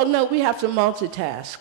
all know we have to multitask.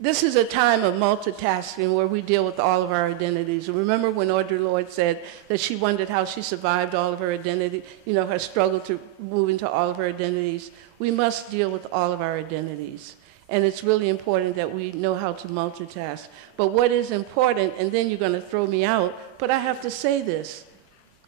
This is a time of multitasking where we deal with all of our identities. Remember when Audre Lorde said that she wondered how she survived all of her identity, you know, her struggle to move into all of her identities? We must deal with all of our identities. And it's really important that we know how to multitask. But what is important, and then you're going to throw me out, but I have to say this,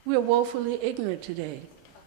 we're woefully ignorant today.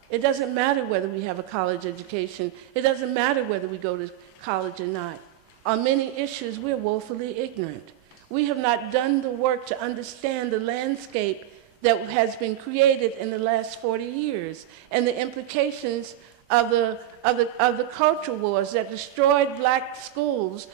It doesn't matter whether we have a college education. It doesn't matter whether we go to college or not. On many issues, we're woefully ignorant. We have not done the work to understand the landscape that has been created in the last 40 years and the implications of the culture wars that destroyed black schools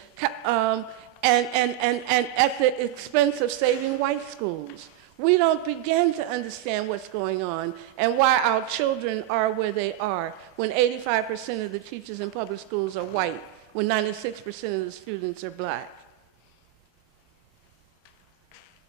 and at the expense of saving white schools. We don't begin to understand what's going on and why our children are where they are when 85% of the teachers in public schools are white, when 96% of the students are black.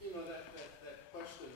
You know, that question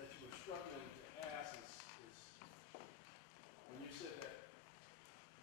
that you were struggling to ask is when you said that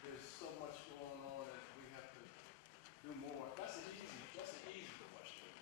there's so much going on that we have to do more. That's an easy question.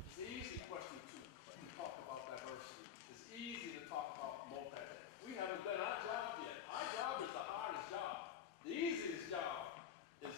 It's an easy question to talk about diversity. It's easy to talk about multi-ethnic. We haven't done our job yet. Our job is the hardest job. The easiest job is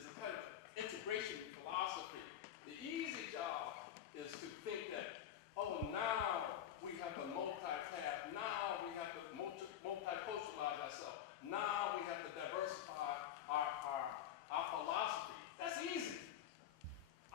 a kind of integration philosophy. The easy job is to think that, oh, now we have to multitask. Now we have to multiculturalize ourselves. Now we have to diversify our philosophy. That's easy.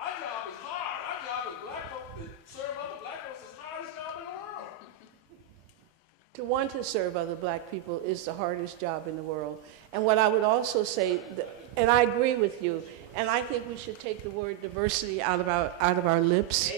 Our job is hard. Our job as black folks to serve other black folks is the hardest job in the world. To want to serve other black people is the hardest job in the world. And what I would also say, and I agree with you, and I think we should take the word diversity out of our lips,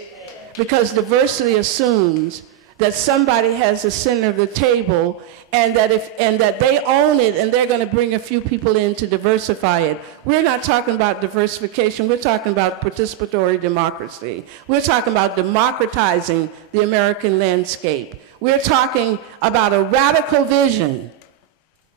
because diversity assumes that somebody has the center of the table and that they own it and they're going to bring a few people in to diversify it. We're not talking about diversification. We're talking about participatory democracy. We're talking about democratizing the American landscape. We're talking about a radical vision.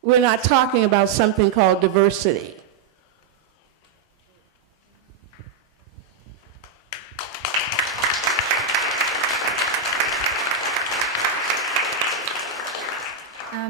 We're not talking about something called diversity.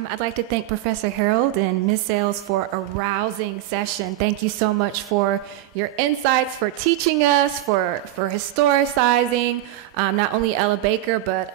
I'd like to thank Professor Harold and Ms. Sales for a rousing session. Thank you so much for your insights, for teaching us, for historicizing not only Ella Baker, but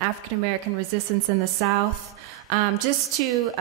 African American resistance in the South. Just to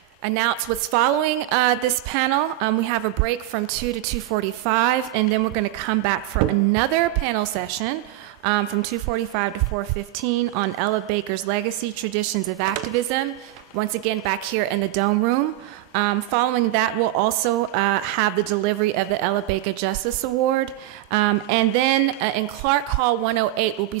announce what's following this panel, we have a break from 2 to 2:45, and then we're going to come back for another panel session from 2:45 to 4:15 on Ella Baker's legacy, traditions of activism, once again back here in the Dome Room. Following that, we'll also have the delivery of the Ella Baker Justice Award. And then in Clark Hall 108, we'll be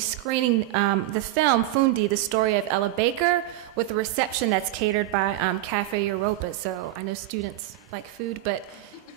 screening the film Fundi, the story of Ella Baker, with a reception that's catered by Cafe Europa. So I know students like food, but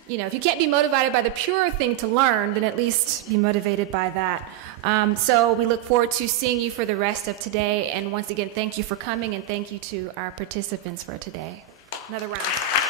you know, if you can't be motivated by the pure thing to learn, then at least be motivated by that. So we look forward to seeing you for the rest of today. And once again, thank you for coming, and thank you to our participants for today. Another round.